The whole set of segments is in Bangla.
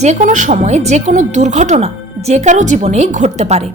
যে কোনো সময়ে যে কোনো দুর্ঘটনা যে কারো জীবনেই ঘটতে পারে।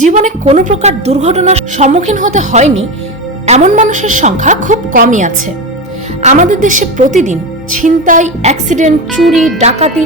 জীবনে কোনো প্রকার দুর্ঘটনার সম্মুখীন হতে হয়নি এমন মানুষের সংখ্যা খুব কমই আছে। আমাদের দেশে প্রতিদিন ছিনতাই, অ্যাক্সিডেন্ট, চুরি, ডাকাতি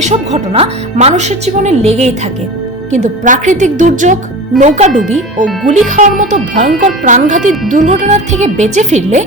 এসব ঘটনা মানুষের জীবনে লেগেই থাকে। কিন্তু প্রাকৃতিক দুর্যোগ, নৌকাডুবি ও গুলি খাওয়ার মতো ভয়ঙ্কর প্রাণঘাতী দুর্ঘটনার থেকে বেঁচে ফিরলে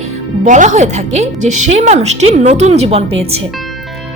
বলা হয়ে থাকে যে সেই মানুষটি নতুন জীবন পেয়েছে।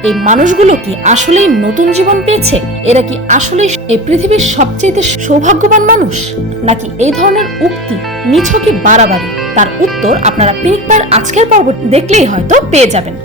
এই মানুষগুলো কি আসলেই নতুন জীবন পেয়েছে? এরা কি আসলেই এই পৃথিবীর সবচেয়ে সৌভাগ্যবান মানুষ, নাকি এই ধরনের উক্তি নিছকই বাড়াবাড়ি? তার উত্তর আপনারা পিনিকপার আজকের পর্ব দেখলেই হয়তো পেয়ে যাবেন।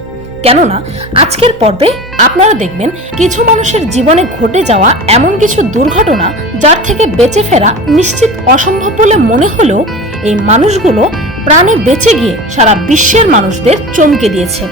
কেননা আজকের পর্বে আপনারা দেখবেন কিছু মানুষের জীবনে ঘটে যাওয়া এমন কিছু দুর্ঘটনা যার থেকে বেঁচে ফেরা নিশ্চিত অসম্ভব বলে মনে হলেও এই মানুষগুলো প্রাণে বেঁচে গিয়ে সারা বিশ্বের মানুষদের চমকে দিয়েছে।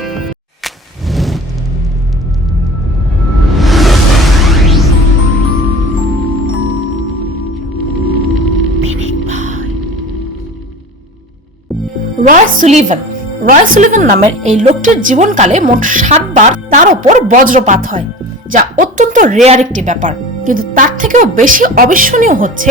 রয় সুলিভান নামের এই লোকটির জীবনকালে মোট 7 বার তার ওপর বজ্রপাত হয়, যা অত্যন্ত রেয়ার একটি ব্যাপার। কিন্তু তার থেকেও বেশি অবিস্মরণীয় হচ্ছে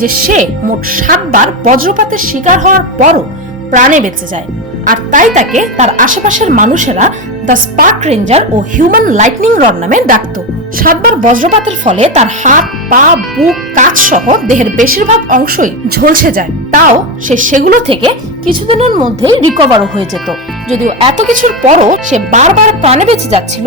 যে সে মোট 7 বার বজ্রপাতের শিকার হওয়ার পরও প্রাণে বেঁচে যায়। আর তাই তাকে তার আশেপাশের মানুষেরা দ্য স্পার্ক রেঞ্জার ও হিউম্যান লাইটনিং রড নামে ডাকত। 7 বার বজ্রপাতের ফলে তার হাত, পা, বুক, কাঁচ সহ দেহের বেশিরভাগ অংশই ঝলসে যায়। তাও সে সেগুলো থেকে কিছুদিনের মধ্যেই রিকভারও হয়ে যেত। যদিও এত কিছুর পরও সে বারবার প্রাণে বেঁচে যাচ্ছিল,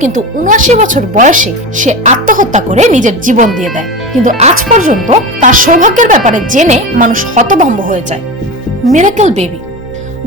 কিন্তু 79 বছর বয়সে সে আত্মহত্যা করে নিজের জীবন দিয়ে দেয়। কিন্তু আজ পর্যন্ত তার সৌভাগ্যের ব্যাপারে জেনে মানুষ হতভম্ব হয়ে যায়। মিরাকেল বেবি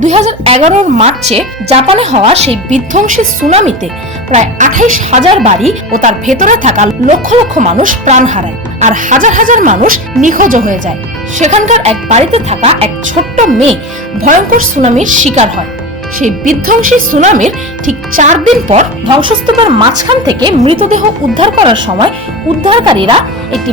2011 মার্চে জাপানে হওয়া সেই বিধ্বংসী সুনামিতে প্রায় 28,000 বাড়ি ও তার ভেতরে থাকা লক্ষ লক্ষ মানুষ প্রাণ হারায়, আর হাজার হাজার মানুষ নিখোঁজ হয়ে যায়। সেখানকার এক বাড়িতে থাকা এক ছোট্ট মেয়ে ভয়ঙ্কর সুনামির শিকার হয়। সেই বিধ্বংসী সুনামির ঠিক 4 দিন পর ধ্বংসস্তূপের মাঝখান থেকে মৃতদেহ উদ্ধার করার সময় উদ্ধারকারীরা একটি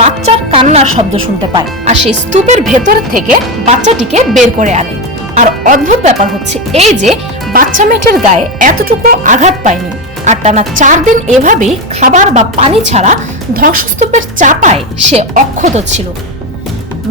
বাচ্চার কান্নার শব্দ শুনতে পায়, আর সেই স্তূপের ভেতর থেকে বাচ্চাটিকে বের করে আনে। আর অদ্ভুত ব্যাপার হচ্ছে এই যে বাচ্চা মেয়েটির গায়ে এতটুকু আঘাত পায়নি, আর টানা 4 দিন এভাবেই খাবার বা পানি ছাড়া ধ্বংসস্তূপের চাপায় সে অক্ষত ছিল।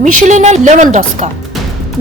মিশেলিনা লেভানডস্কা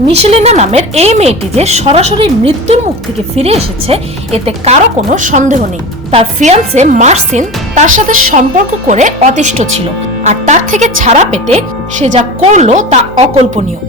মিশেলিনা নামের এই মেয়েটি যে সরাসরি মৃত্যুর মুখ থেকে ফিরে এসেছে এতে কারো কোনো সন্দেহ নেই। তার ফিয়ান্সে মার্সিন তার সাথে সম্পর্ক করে অতিষ্ঠ ছিল, আর তার থেকে ছাড়া পেতে সে যা করলো তা অকল্পনীয়।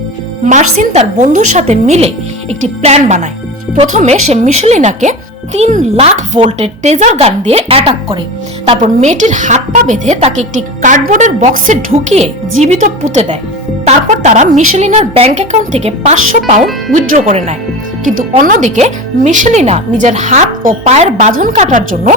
মার্সিন তার বন্ধুর সাথে মিলে একটি প্ল্যান বানায়। প্রথমে সে মিশেলিনাকে 3 লাখ ভোল্টের টেজার গান দিয়ে অ্যাটাক করে। তারপর মেয়েটির হাত পা বেঁধে তাকে একটি কার্ডবোর্ডের বক্সে ঢুকিয়ে জীবিত পুঁতে দেয়। তারপর তারা মিশেলিনার ব্যাংক অ্যাকাউন্ট থেকে 500 পাউন্ড উইথড্র করে নেয়। কিন্তু অন্যদিকে মিশেলিনা নিজের হাত ও পায়ের বাঁধন কাটার জন্য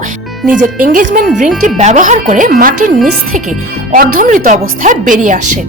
নিজের এঙ্গেজমেন্ট রিংটি ব্যবহার করে মাটির নিচ থেকে অর্ধমৃত অবস্থায় বেরিয়ে আসে।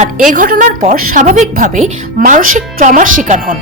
আর এই ঘটনার পর স্বাভাবিকভাবেই মানসিক ট্রমার শিকার হন।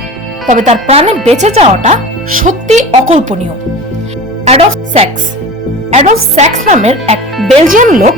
তবে তার প্রাণে বেঁচে যাওয়াটা সত্যি অকল্পনীয়। অ্যাডলফ স্যাক্স নামের এক বেলজিয়ান লোক,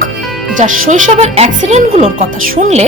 যার শৈশবের অ্যাক্সিডেন্টগুলোর কথা শুনলে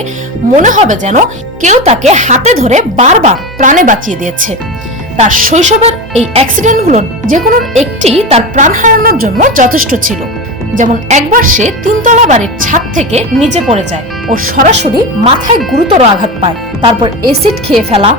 মনে হবে যেন কেউ তাকে হাতে ধরে বারবার প্রাণে বাঁচিয়ে দিয়েছে। তার শৈশবের এই অ্যাক্সিডেন্টগুলোর যে কোনো একটি তার প্রাণ হারানোর জন্য যথেষ্ট ছিল। যেমন একবার সে 3 তলা বাড়ির ছাদ থেকে নিচে পড়ে যায় ও সরাসরি মাথায় গুরুতর আঘাত পায়। তারপর অ্যাসিড খেয়ে ফেলা,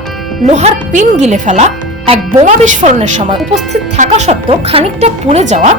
লোহার পিন গিলে ফেলা, এক বোমা বিস্ফোরণের সময় উপস্থিত থাকা সত্ত্বেও খানিকটা পুড়ে যাওয়া,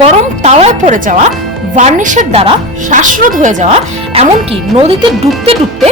গরম তাওয়ায় পড়ে যাওয়া, ভার্নিশের দ্বারা শ্বাসরোধ হয়ে যাওয়া, এমনকি নদীতে ডুবতে ডুবতে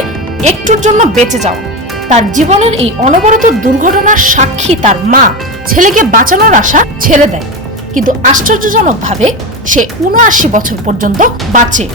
একটুর জন্য বেঁচে যাওয়া। তার জীবনের এই অনবরত দুর্ঘটনার সাক্ষী তার মা ছেলেকে বাঁচানোর আশা ছেড়ে দেয়, কিন্তু আশ্চর্যজনকভাবে সে 79 বছর পর্যন্ত বাঁচে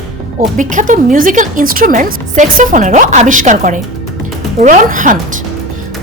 ও বিখ্যাত মিউজিক্যাল ইনস্ট্রুমেন্ট স্যাক্সোফোনেরও আবিষ্কার করে। রন হান্ট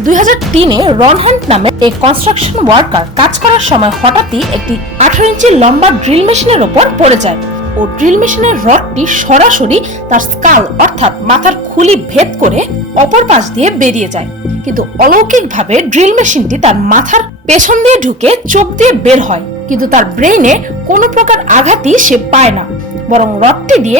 2003-এ রন হান্ট নামে এক কনস্ট্রাকশন ওয়ার্কার কাজ করার সময় হঠাৎই একটি 18 ইঞ্চি লম্বা ড্রিল মেশিনের উপর পড়ে যায় ও ড্রিল মেশিনের রডটি সরাসরি তার স্কাল অর্থাৎ মাথার খুলি ভেদ করে অপর পাশ দিয়ে বেরিয়ে যায়। কিন্তু অলৌকিকভাবে ড্রিল মেশিনটি তার মাথার পেছন দিয়ে ঢুকে চোখ দিয়ে বের হয়, কিন্তু তার ব্রেইনে কোনো প্রকার আঘাতই সে পায় না, বরং রডটি দিয়ে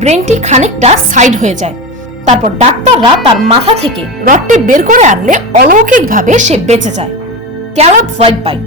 ব্রেনটি খানিকটা সাইড হয়ে যায়। তারপর ডাক্তাররা তার মাথা থেকে রডটি বের করে আনলে অলৌকিকভাবে সে বেঁচে যায়। ক্যালব হোয়াইটবাই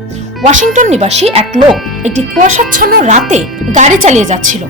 ওয়াশিংটন নিবাসী এক লোক একটি কুয়াশাচ্ছন্ন রাতে গাড়ি চালিয়ে যাচ্ছিল,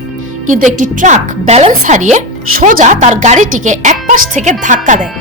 কিন্তু একটি ট্রাক ব্যালেন্স হারিয়ে সোজা তার গাড়িটিকে এক পাশ থেকে ধাক্কা দেয়।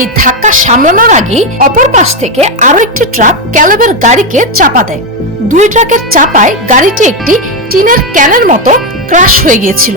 এই ধাক্কা সামলানোর আগেই অপর পাশ থেকে আরো একটি ট্রাক ক্যালেবের গাড়িকে চাপা দেয়। দুই ট্রাকের চাপায় গাড়িটি একটি টিনের ক্যানের মতো ক্রাশ হয়ে গিয়েছিল,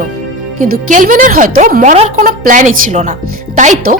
কিন্তু কেলভিনের হয়তো মরার কোনো প্ল্যানই ছিল না। তাই তো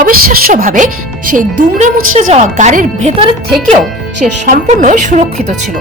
অবিশ্বাস্যভাবে সেই দুমড়ে মুচড়ে যাওয়া গাড়ির ভেতরে থেকেও সে সম্পূর্ণ সুরক্ষিত ছিল।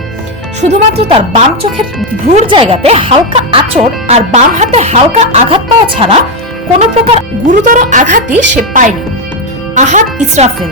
শুধুমাত্র তার বাম চোখের ভ্রুর জায়গাতে হালকা আঁচড় আর বাম হাতে হালকা আঘাত পাওয়া ছাড়া কোনো প্রকার গুরুতর আঘাতই সে পায়নি। আহাদ ইসরাফিল,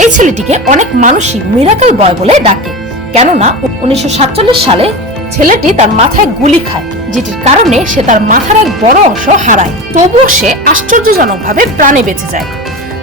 এই ছেলেটিকে অনেক মানুষই মিরাকেল বয় বলে ডাকে, কেননা 1947 সালে ছেলেটি তার মাথায় গুলি খায়, যেটির কারণে সে তার মাথার এক বড় অংশ হারায়। তবুও সে আশ্চর্যজনকভাবে প্রাণে বেঁচে যায়।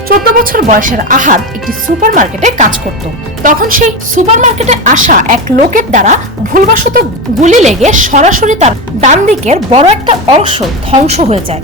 14 বছর বয়সের আহাদ একটি সুপারমার্কেটে কাজ করত। তখন সেই সুপারমার্কেটে আসা এক লোকের দ্বারা ভুলবশত গুলি লেগে সরাসরি তার ডান দিকের বড় একটা অংশ ধ্বংস হয়ে যায়।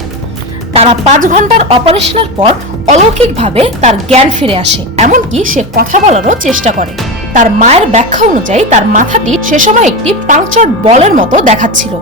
তারা 5 ঘন্টার অপারেশনের পর অলৌকিকভাবে তার জ্ঞান ফিরে আসে, এমনকি সে কথা বলারও চেষ্টা করে। তার মায়ের ব্যাখ্যা অনুযায়ী তার মাথাটি সে সময় একটি পাংচার্ড বলের মতো দেখাচ্ছিল,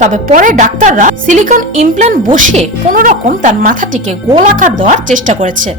তবে পরে ডাক্তাররা সিলিকন ইমপ্ল্যান্ট বসিয়ে কোনো রকম তার মাথাটিকে গোল আকার দেওয়ার চেষ্টা করেছে।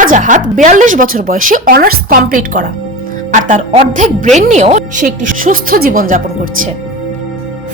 আজ আহাদ 42 বছর বয়সে অনার্স কমপ্লিট করা, আর তার অর্ধেক ব্রেন নিয়েও সে একটি সুস্থ জীবনযাপন করছে।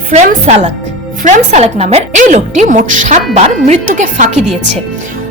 ফ্রেম সালাক নামের এই লোকটি মোট 7 বার মৃত্যুকে ফাঁকি দিয়েছে।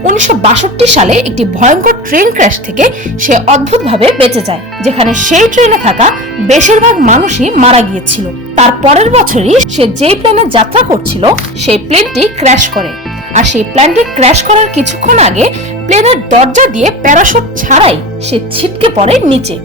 1962 সালে একটি ভয়ঙ্কর ট্রেন ক্র্যাশ থেকে সে অদ্ভুতভাবে বেঁচে যায়, যেখানে সেই ট্রেনে থাকা বেশিরভাগ মানুষই মারা গিয়েছিল। তার পরের বছরই সে যেই প্লেনে যাত্রা করছিল সেই প্লেনটি ক্র্যাশ করে, আর সেই প্লেনটি ক্র্যাশ করার কিছুক্ষণ আগে প্লেনের দরজা দিয়ে প্যারাশুট ছাড়াই সে ছিটকে পড়ে নিচে,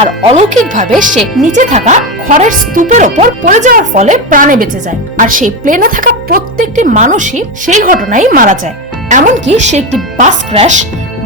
আর অলৌকিকভাবে সে নিচে থাকা খড়ের স্তূপের ওপর পড়ে যাওয়ার ফলে প্রাণে বেঁচে যায়। আর সেই প্লেনে থাকা প্রত্যেকটি মানুষই সেই ঘটনায় মারা যায়। এমনকি সে একটি বাস ক্র্যাশ,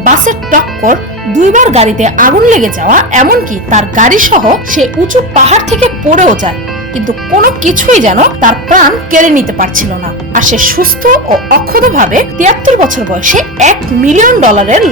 বাসের টক্কর, 2 বার গাড়িতে আগুন লেগে যাওয়া, এমনকি তার গাড়ি সহ সে উঁচু পাহাড় থেকে পড়েও যায়, কিন্তু কোনো কিছুই যেন তার প্রাণ কেড়ে নিতে পারছিল না। আর সে সুস্থ ও অক্ষতভাবে 73 বছর বয়সে $1 মিলিয়ন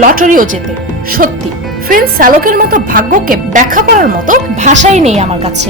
লটারিও জেতে। সত্যি ফ্রেন্ড সালকের মতো ভাগ্যকে ব্যাখ্যা করার মতো ভাষাই নেই আমার কাছে।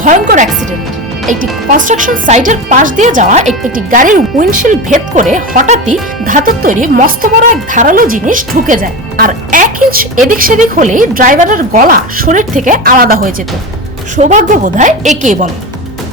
ভয়ঙ্কর অ্যাক্সিডেন্ট। একটি কনস্ট্রাকশন সাইটের পাশ দিয়ে যাওয়া একটি গাড়ির উইন্ডশিল্ড ভেদ করে হঠাৎই ধাতুর তৈরি মস্ত বড় এক ধারালো জিনিস ঢুকে যায়, আর 1 ইঞ্চ এদিক সেদিক হলেই ড্রাইভারের গলা শরীর থেকে আলাদা হয়ে যেত। সৌভাগ্য বোধহয় একেই বলে।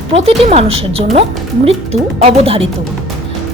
প্রতিটি মানুষের জন্য মৃত্যু অবধারিত।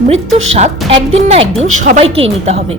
মৃত্যুর স্বাদ একদিন না একদিন সবাইকেই নিতে হবে,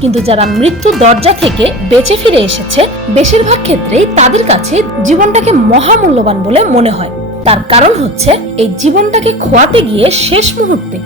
কিন্তু যারা মৃত্যু দরজা থেকে বেঁচে ফিরে এসেছে বেশিরভাগ ক্ষেত্রেই তাদের কাছে জীবনটাকে মহামূল্যবান বলে মনে হয়। তার কারণ হচ্ছে এই জীবনটাকে খোয়াতে গিয়ে শেষ মুহূর্তে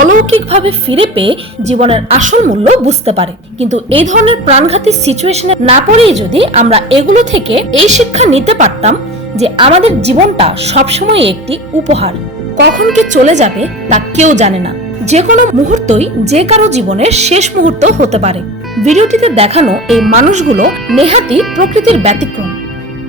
অলৌকিকভাবে ফিরে পেয়ে জীবনের আসল মূল্য বুঝতে পারে। কিন্তু এই ধরনের প্রাণঘাতী সিচুয়েশনে না পড়েই যদি আমরা এগুলো থেকে এই শিক্ষা নিতে পারতাম যে আমাদের জীবনটা সবসময় একটি উপহার, কখন কে চলে যাবে তা কেউ জানে না। যে কোনো মুহূর্তই যে কারো জীবনের শেষ মুহূর্ত হতে পারে। ভিডিওটিতে দেখানো এই মানুষগুলো নেহাতি প্রকৃতির ব্যতিক্রম।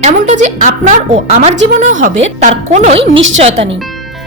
এমনটা যে আপনার ও আমার জীবনে হবে তার কোনোই নিশ্চয়তা নেই।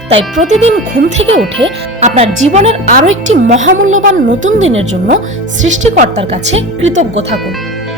তাই প্রতিদিন ঘুম থেকে উঠে আপনার জীবনের আরো একটি মহামূল্যবান নতুন দিনের জন্য সৃষ্টিকর্তার কাছে কৃতজ্ঞ থাকুন,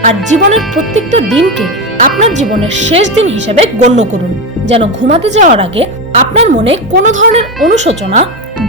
আর জীবনের প্রত্যেকটা দিনকে আপনার জীবনের শেষ দিন হিসেবে গণ্য করুন, যেন ঘুমাতে যাওয়ার আগে আপনার মনে কোনো ধরনের অনুশোচনা,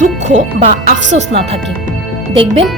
দুঃখ বা আফসোস না থাকে। দেখবেন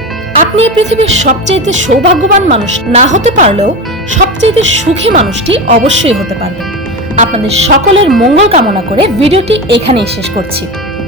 আপনি এই পৃথিবীর সবচেয়ে সৌভাগ্যবান মানুষ না হতে পারলেও সবচেয়ে সুখী মানুষটি অবশ্যই হতে পারবেন। আপনাদের সকলের মঙ্গল কামনা করে ভিডিওটি এখানেই শেষ করছি।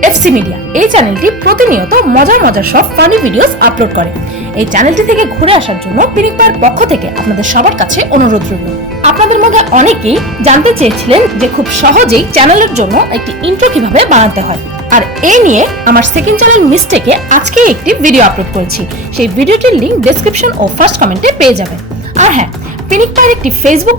এফসি মিডিয়া এই চ্যানেলটি প্রতিনিয়ত মজার মজার সব ফানি ভিডিওস আপলোড করে। এই চ্যানেলটি থেকে ঘুরে আসার জন্য পিনিক পায়ের পক্ষ থেকে আপনাদের সবার কাছে অনুরোধ রইল। আপনাদের মধ্যে অনেকেই জানতে চেয়েছিলেন যে খুব সহজেই চ্যানেলের জন্য একটি ইন্ট্রো কিভাবে বানাতে হয়, আর এই নিয়ে আমার সেকেন্ড চ্যানেল মিস্টেকে আজকে একটি ভিডিও আপলোড করেছি। সেই ভিডিওটির লিংক ডেসক্রিপশন ও ফার্স্ট কমেন্টে পেয়ে যাবেন। আর হ্যাঁ, পিনিক পায়ের একটি ফেসবুক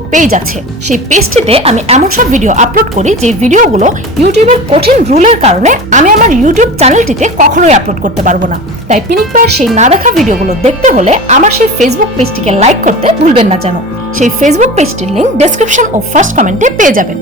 পেজ আছে। সেই পেজটিতে আমি এমন সব ভিডিও আপলোড করি যে ভিডিওগুলো ইউটিউবের কঠিন রুলের কারণে আমি আমার ইউটিউব চ্যানেলটিতে কখনোই আপলোড করতে পারবো না। তাই পিনিক পায়ের সেই না দেখা ভিডিওগুলো দেখতে হলে আমার সেই ফেসবুক পেজটিকে লাইক করতে ভুলবেন না যেন। সেই ফেসবুক পেজটির লিংক ডেসক্রিপশন ও ফার্স্ট কমেন্টে পেয়ে যাবেন।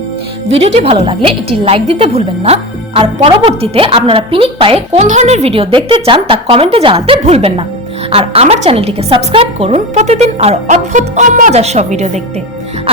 ভিডিওটি ভালো লাগলে একটি লাইক দিতে ভুলবেন না, আর পরবর্তীতে আপনারা পিনিক পায়ে কোন ধরনের ভিডিও দেখতে চান তা কমেন্টে জানাতে ভুলবেন না। আর আমার চ্যানেলটিকে সাবস্ক্রাইব করুন প্রতিদিন আরো অদ্ভুত ও মজার সব ভিডিও দেখতে।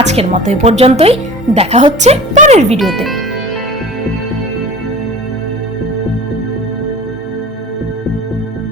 আজকের মতো এই পর্যন্তই, দেখা হচ্ছে পরের ভিডিওতে।